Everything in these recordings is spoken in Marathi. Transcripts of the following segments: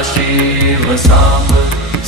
सदाशिव साम्ब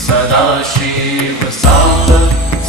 सदाशिव साम्ब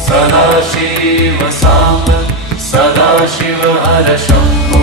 सदाशिव साम्ब सदाशिव हर शम्भो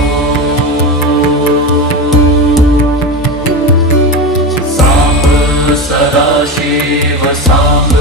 साम्ब सदाशिव साम्ब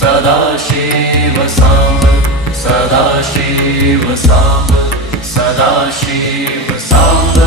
सदाशिव साम्ब सदाशिव साम्ब सदाशिव साम्ब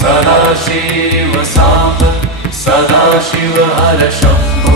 सदाशिव साम्ब सदाशिव हर शम्भो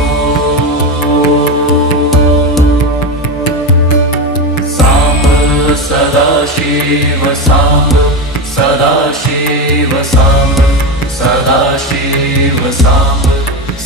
साम्ब सदाशिव साम्ब सदाशिव साम्ब सदाशिव साम्ब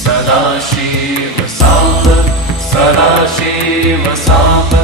सदाशिव साम्ब सदाशिव साम्ब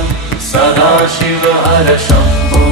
सदाशिव हर शम्भो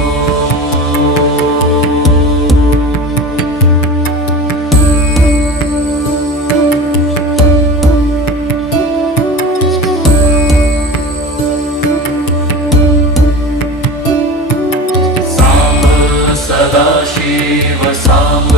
सदाशिव साम्ब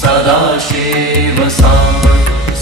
सदाशिव साम्ब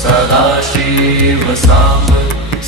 सदाशिव साम्ब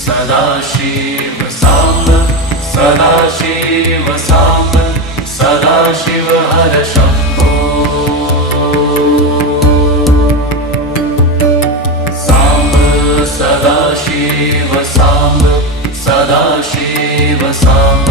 सदाशिव साम्ब सदाशिव साम्ब सदाशिव हर शम्भो साम्ब सदाशिव साम्ब सदाशिव साम्ब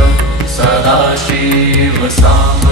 सदाशिव साम्ब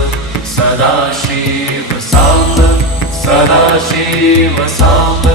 सदाशिव साम्ब सदाशिव साम्ब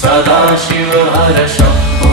सदाशिव हर शम्भो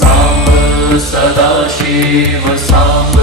साम्ब सदाशिव साम्ब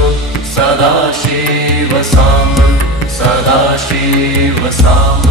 सदाशिव साम्ब सदाशिव साम्ब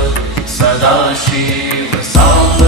सदाशिव साम्ब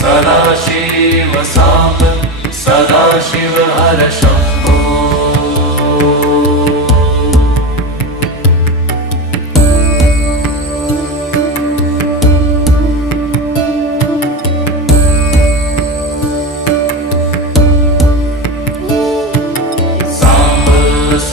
सदाशिव साम्ब सदाशिव हर शम्भो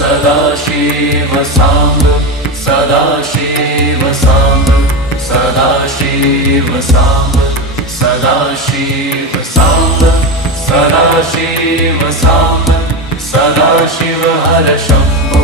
सदाशिव साम्ब सदाशिव साम्ब सदाशिव साम्ब सदाशिव साम्ब सदाशिव साम्ब सदाशिव हर शम्भो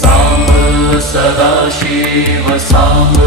साम्ब सदाशिव साम्ब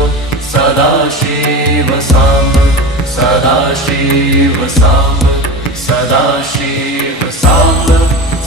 सदाशिव साम्ब सदाशिव साम्ब सदाशिव साम्ब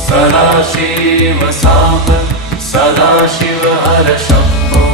सदाशिव साम्ब सदाशिव हर शम्भो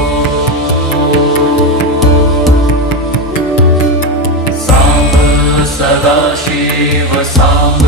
साम्ब सदाशिव साम्ब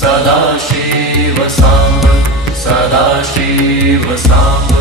सदाशिव साम्ब सदाशिव साम्ब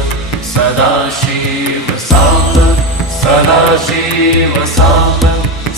सदाशिव साम्ब सदाशिव साम्ब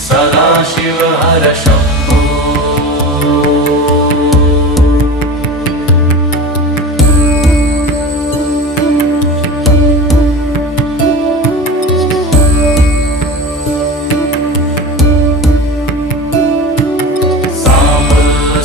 सदाशिव हर शम्भो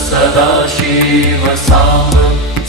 सदाशिव साम्ब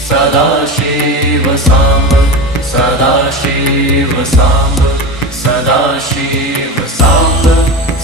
सदाशिव साम्ब सदाशिव साम्ब सदाशिव साम्ब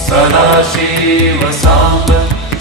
सदाशिव साम्ब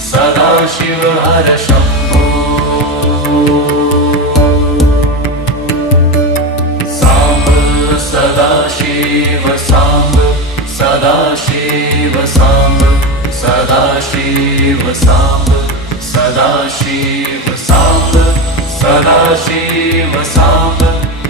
सदाशिव हर शम्भो साम्ब सदाशिव साम्ब सदाशिव साम्ब सदाशिव साम्ब सदाशिव साम्ब सदाशिव साम्ब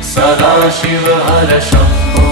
सदाशिव हर शम्भो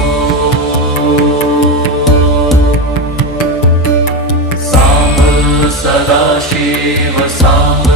साम्ब सदाशिव साम्ब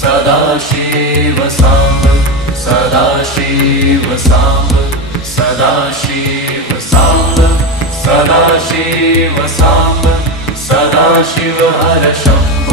सदाशिव साम्ब सदाशिव साम्ब सदाशिव साम्ब सदाशिव साम्ब सदाशिव हर शम्भो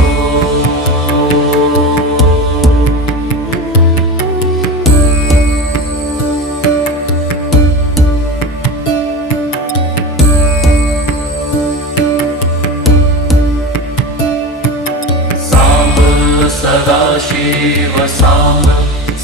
सदाशिव साम्ब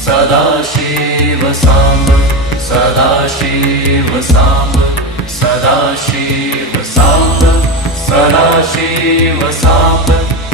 सदाशिव साम्ब सदाशिव साम्ब सदाशिव साम्ब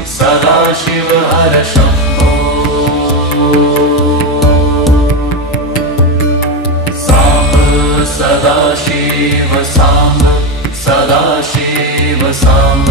सदाशिव हर शम्भो साम्ब सदाशिव साम्ब सदाशिव साम्ब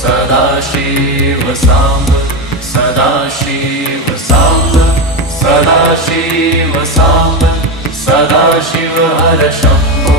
सदाशिव साम्ब सदाशिव साम्ब सदाशिव साम्ब सदाशिव हर शम्भो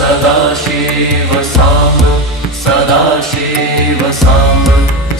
सदाशिव साम्ब सदाशिव साम्ब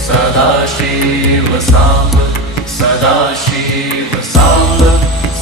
सदाशिव साम्ब सदाशिव साम्ब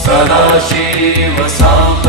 सदाशिव साम्ब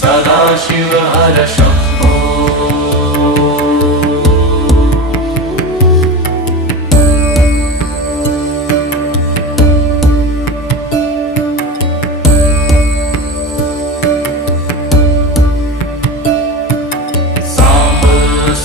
सदाशिव हर शम्भो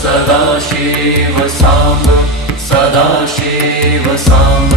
सदाशिव साम्ब सदाशिव साम्ब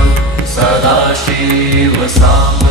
सदाशिव साम्ब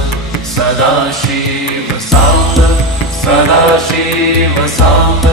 सदाशिव साम्ब सदाशिव साम्ब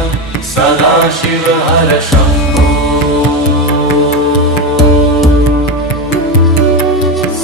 सदाशिव हर शम्भो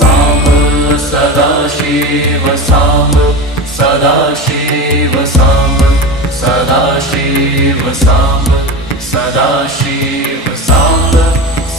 साम्ब सदाशिव साम्ब सदाशिव साम्ब सदाशिव साम्ब सदाशिव साम्ब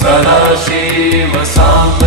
सदाशिव साम्ब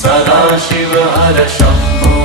सदाशिव हर शम्भो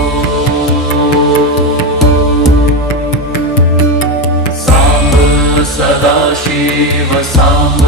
साम्ब सदाशिव साम्ब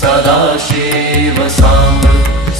सदाशिव साम्ब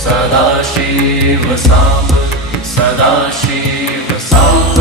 सदाशिव साम्ब सदाशिव साम्ब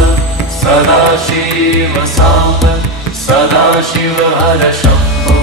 सदाशिव साम्ब सदाशिव हर शम्भो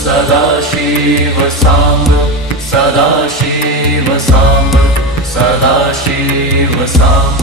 सदाशिव साम्ब सदाशिव साम्ब सदाशिव साम्ब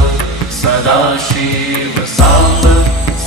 सदाशिव साम्ब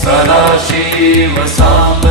सदाशिव साम्ब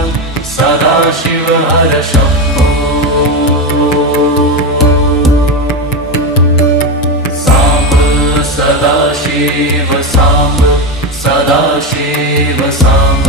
सदाशिव हर शम्भो साम्ब सदाशिव साम्ब सदाशिव साम्ब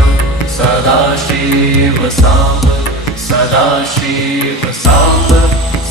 सदाशिव साम्ब सदाशिव साम्ब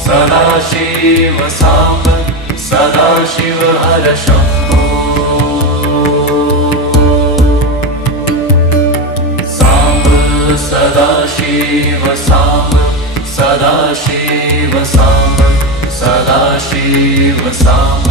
सदाशिव साम्ब सदाशिव हर शम्भो साम्ब सदाशिव साम्ब सदाशिव साम्ब सदाशिव साम्ब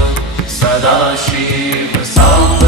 सदाशिव साम्ब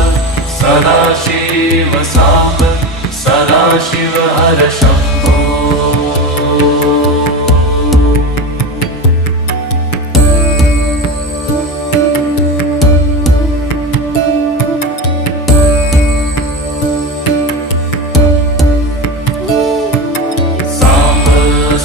सदाशिव साम्ब सदाशिव हर शम्भो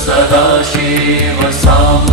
सदाशिव साम्ब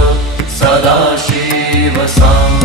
सदाशिव साम्ब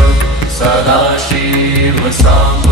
सदाशिव साम्ब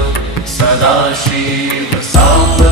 सदाशिव साम्ब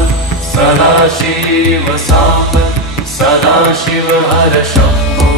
सदाशिव साम्ब सदाशिव हर शम्भो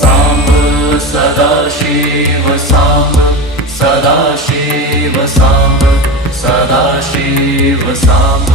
साम्ब सदाशिव साम्ब सदाशिव साम्ब सदाशिव साम्ब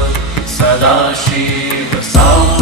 सदाशिव साम्ब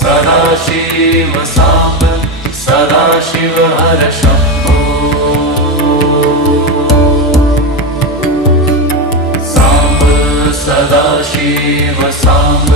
सदाशिव साम्ब सदाशिव हर शम्भो साम्ब सदाशिव साम्ब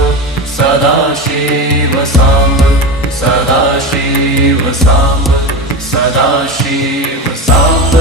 सदाशिव साम्ब सदाशिव साम्ब सदाशिव साम्ब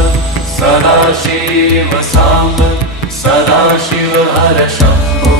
सदाशिव साम्ब सदाशिव हर शम्भो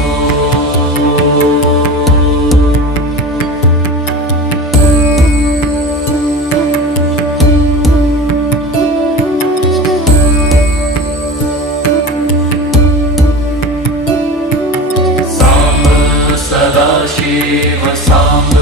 सदाशिव साम्ब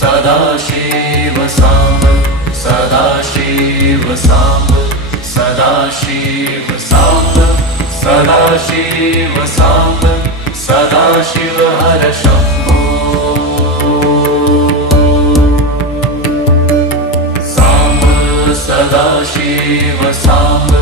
सदाशिव साम्ब सदाशिव साम्ब सदाशिव साम्ब सदाशिव साम्ब सदाशिव हर शम्भो साम्ब सदाशिव साम्ब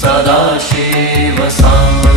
सदाशिव साम्ब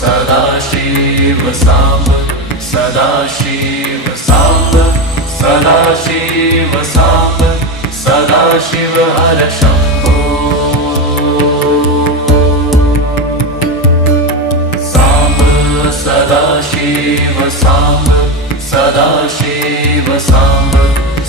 सदाशिव साम्ब सदाशिव साम्ब सदाशिव साम्ब सदाशिव हर शम्भो साम्ब सदाशिव साम्ब सदाशिव साम्ब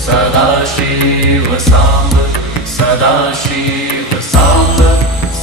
सदाशिव साम्ब सदाशिव साम्ब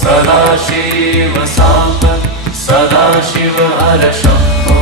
सदाशिव साम्ब सदाशिव हर शम्भो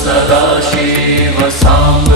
सदाशिव साम्ब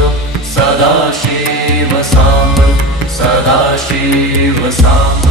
सदाशिव साम्ब सदाशिव साम्ब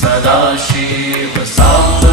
सदाशिव साम्ब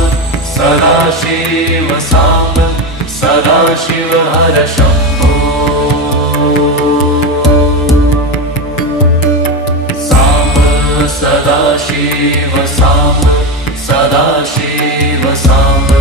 सदाशिव साम्ब सदाशिव हर शम्भो साम्ब सदाशिव साम्ब सदाशिव साम्ब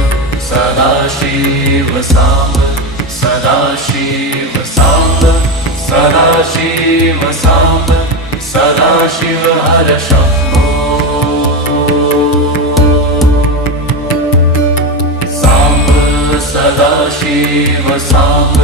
सदाशिव साम्ब सदाशिव साम्ब सदाशिव साम्ब सदाशिव हर शम्भो साम्ब सदाशिव साम्ब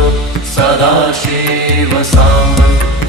सदाशिव साम्ब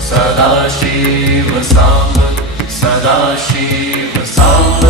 सदाशिव साम्ब सदाशिव साम्ब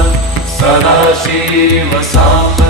सदाशिव साम्ब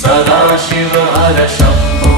सदाशिव हर शम्भो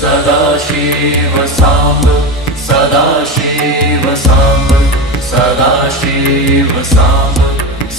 सदाशिव साम्ब सदाशिव साम्ब सदाशिव साम्ब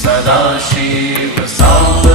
सदाशिव साम्ब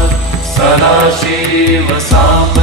सदाशिव साम्ब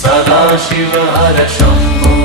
सदाशिव हर शम्भो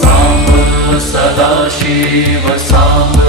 साम्ब सदाशिव साम्ब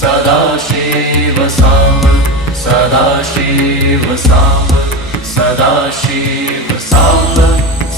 सदाशिव साम्ब सदाशिव साम्ब सदाशिव साम्ब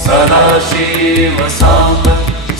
सदाशिव साम्ब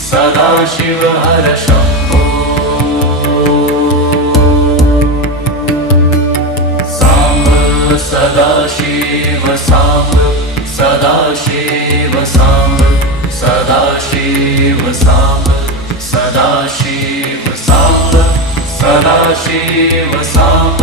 सदाशिव हर शम्भो साम्ब सदाशिव साम्ब सदाशिव साम्ब सदाशिव साम्ब सदाशिव साम्ब सदाशिव साम्ब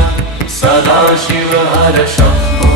सदाशिव हर शम्भो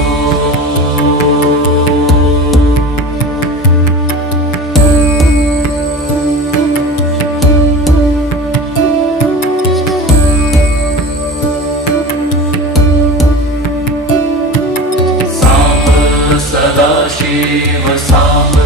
सदाशिव साम्ब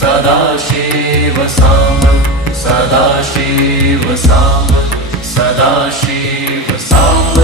सदाशिव साम्ब सदाशिव साम्ब सदाशिव साम्ब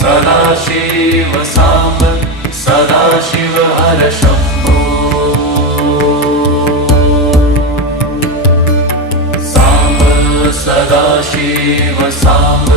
सदाशिव साम्ब सदाशिव हर शम्भो साम्ब सदाशिव साम्ब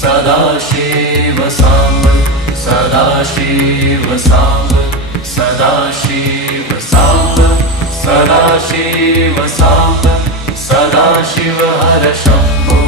सदाशिव साम्ब सदाशिव साम्ब सदाशिव साम्ब सदाशिव साम्ब सदाशिव हर शम्भो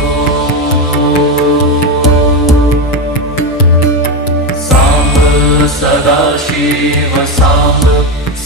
साम्ब सदाशिव साम्ब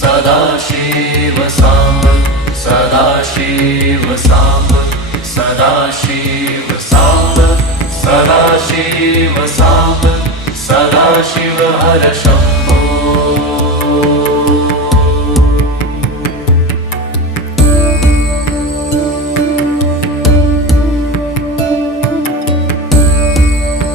सदाशिव साम्ब सदाशिव साम्ब सदाशिव साम्ब सदाशिव साम्ब सदाशिव हर शम्भो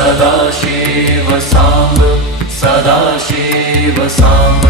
सदाशिव साम्ब सदाशिव साम्ब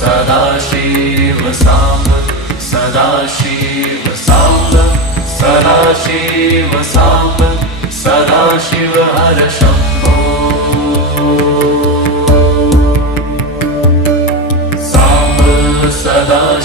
सदाशिव साम्ब सदाशिव साम्ब सदाशिव साम्ब सदाशिव हर शम्भो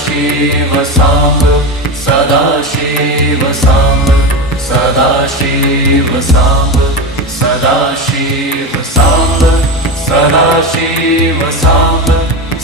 सदाशिव साम्ब सदाशिव साम्ब सदाशिव साम्ब सदाशिव साम्ब सदाशिव साम्ब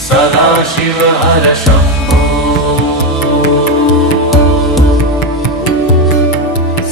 सदाशिव हर शम्भो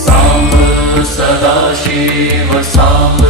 साम्ब सदाशिव साम्ब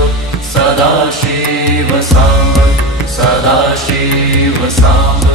सदाशिव साम्ब सदाशिव साम्ब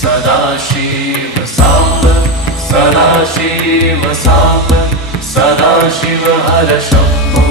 सदाशिव साम्ब सदाशिव साम्ब सदाशिव हर शम्भो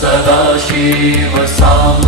सदाशिव साम्ब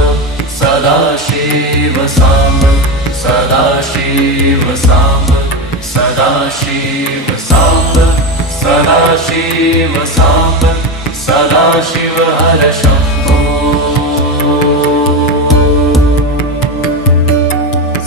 सदाशिव साम्ब सदाशिव साम्ब सदाशिव साम्ब सदाशिव साम्ब सदाशिव हर शम्भो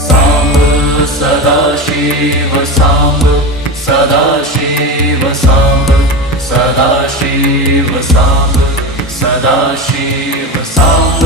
साम्ब सदाशिव साम्ब सदाशिव साम्ब सदाशिव साम्ब सदाशिव साम्ब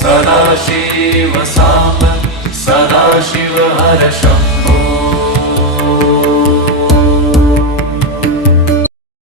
सदाशिव साम्ब सदाशिव हर शम्भो